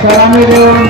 सलामी देऊन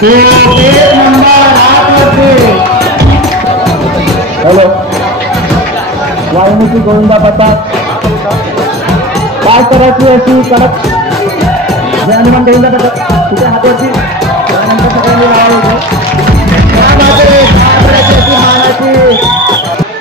तो 1 नंबर आतवरती. हॅलो वाल्मिकी गोविंदा पथक काय करायची अशी कडक हनुमान गोविंदा पथक तिथे हाताची त्यानंतर सगळ्यांनी लावायचं.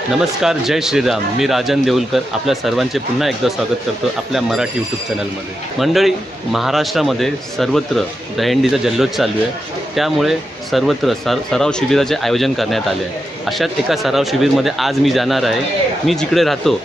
नमस्कार, जय श्रीराम. मी राजन देऊलकर आपल्या सर्वांचे पुन्हा एकदा स्वागत करतो आपल्या मराठी यूट्यूब चॅनलमध्ये. मंडळी, महाराष्ट्रामध्ये सर्वत्र दहीहंडीचा जल्लोष चालू आहे. त्यामुळे सर्वत्र सराव शिबिराचे आयोजन करण्यात आले आहे. अशाच एका सराव शिबिरमध्ये आज मी जाणार आहे. मी जिकडे राहतो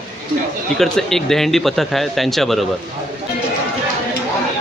तिकडचं एक दहीहंडी पथक आहे त्यांच्याबरोबर.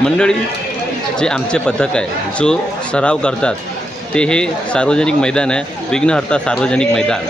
मंडळी, जे आमचे पथक आहे जो सराव करतात ते हे सार्वजनिक मैदान आहे, विघ्नहर्ता सार्वजनिक मैदान.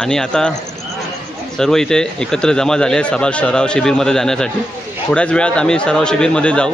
आणि आता सर्व इथे एकत्र जमा झाले आहे सराव शिबिरमध्ये जाण्यासाठी. थोड्याच वेळात आम्ही सराव शिबिरमध्ये जाऊ.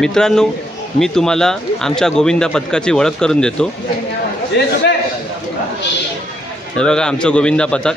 मित्रांनो, मी तुम्हाला आमच्या गोविंदा पथकाची ओळख करून देतो. हे बघा आमचं गोविंदा पथक,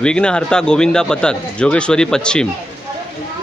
विघ्नहर्ता गोविंदा पथक जोगेश्वरी पश्चिम.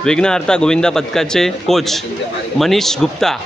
विघ्नहर्ता गोविंदा पथकाचे कोच मनीष गुप्ता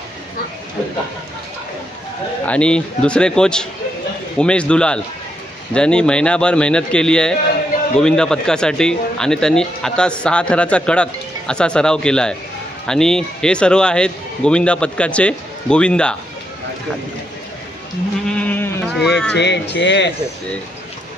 आणि दुसरे कोच उमेश दुलाल, ज्यांनी महिनाभर मेहनत केली आहे गोविंदा पथकासाठी. आणि त्यांनी आता 6 थराचा कडक असा सराव केला आहे. आणि हे सर्व आहेत गोविंदा पथकाचे गोविंदा.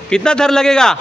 कितना थर लगेगा?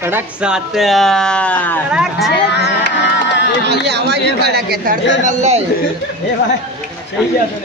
कडक 7.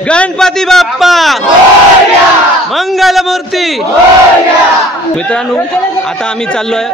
गणपती बाप्पा मंगलमूर्ती. मित्रांनो, आता आम्ही चाललो आहे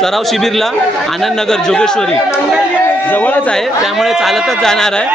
सराव शिबिरला. आनंदनगर जोगेश्वरी जवळच आहे, त्यामुळे चालतच जाणार आहे.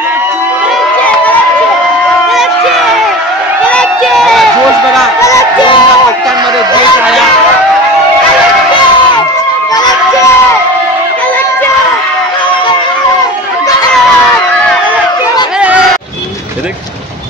जोश बघा पथकांमध्ये, जोश आहे.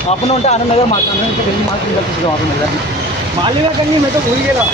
आपण म्हणतो आनंदनगर मालिका कहीं मैं तो भूल गया.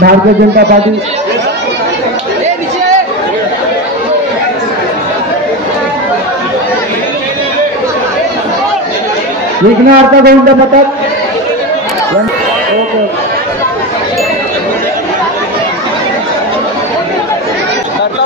भारतीय जनता पार्टी विघ्नहर्ता गोविंदा पथक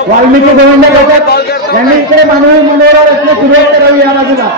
वाल्मिकी गोविंदा पथक यांनी इकडे मानवी मनोहर असणे सुरुवात करावी. या बाजूला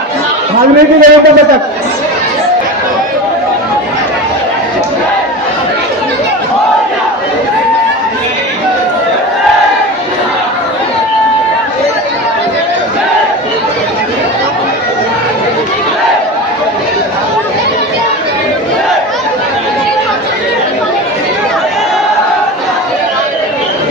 वाल्मिकी गोविंदा पथक.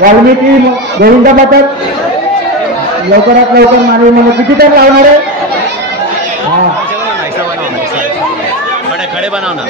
वाल्मिकी गोविंदा पथक लवकरात लवकर मानवी म्हणून किती टाइम लावणार आहे? खडे बनवणार.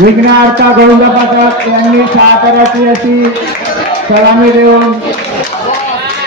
विघ्नहर्ता गोविंदा पथक यांनी 6 थराची अशी सलामी देऊन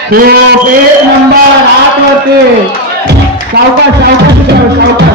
तो 1 नंबर आतवरती. सावकाश सावकाश सावकाश.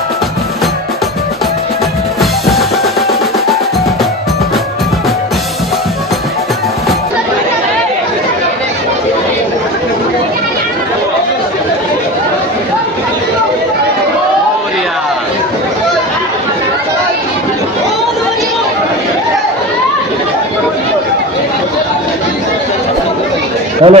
हॅलो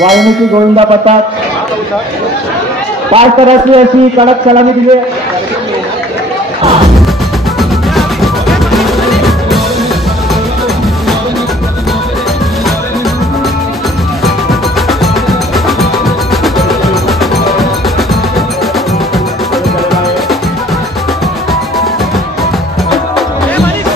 वाल्मिकी गोविंदा पथक 5 कराची अशी कडक सलामी दिली आहे.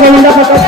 गोविंदा पथक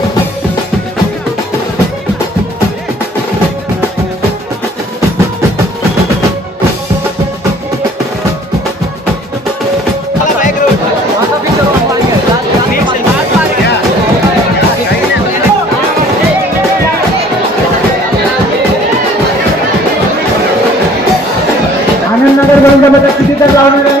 आनंदनगर गोविंदा पथक किती तर लावणार आहे.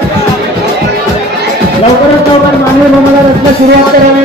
लवकरात लवकर मानवी भूमीला रचना सुरुवात करावी.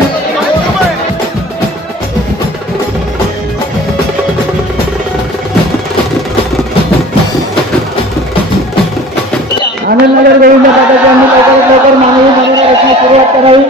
आनंदनगर गोविंदा पथक यांनी लवकरात लवकर मानवी भूमीला रचना सुरुवात करावी.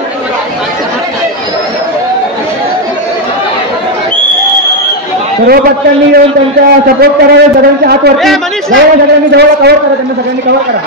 सर्व पक्षांनी येऊन त्यांचा सपोर्ट करावे. सगळ्यांचे हात वरती सगळ्यांनी जवळ कव्हर करा. त्यांना सगळ्यांनी कव्हर करा.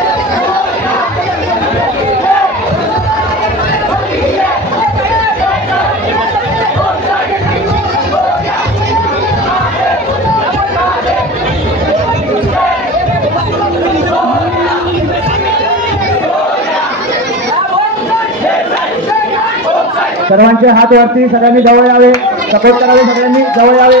सर्वांचे हात वरती. सगळ्यांनी जवळ यावे. सपोर्ट करावे. सगळ्यांनी जवळ यावे.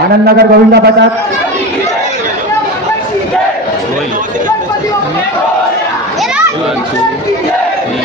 आनंदनगर गोविंदा पथक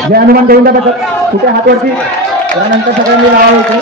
जय हनुमान गोविंदा पथक कुठे हात वरती. त्यानंतर सगळ्यांनी लावावे.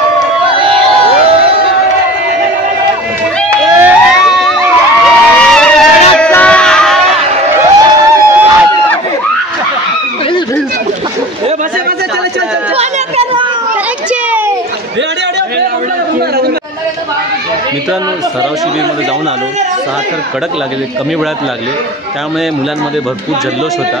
मित्रांनो, सराव शिबिरमध्ये जाऊन आलो. 6 तर कडक लागले, कमी वेळात लागले. त्यामुळे मुलांमध्ये भरपूर जल्लोष होता.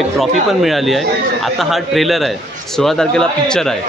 एक ट्रॉफी पण मिळाली आहे. आता हा ट्रेलर आहे. 16 तारखेला पिक्चर आहे.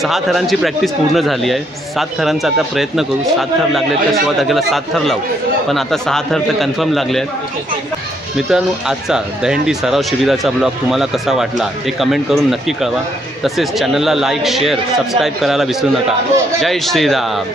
6 थरांची प्रॅक्टिस पूर्ण झाली आहे. 7 थरांचा आता प्रयत्न करू. 7 थर लागले तर 16 तारखेला 7 थर लावू, पण आता 6 थर तर कन्फर्म लागले आहेत. मित्रांनो, आजचा दहीहंडी सराव शिबिराचा ब्लॉग तुम्हाला कसा वाटला हे कमेंट करून नक्की कळवा. तसेच चॅनलला लाईक, शेअर, सबस्क्राईब करायला विसरू नका. जय श्रीराम.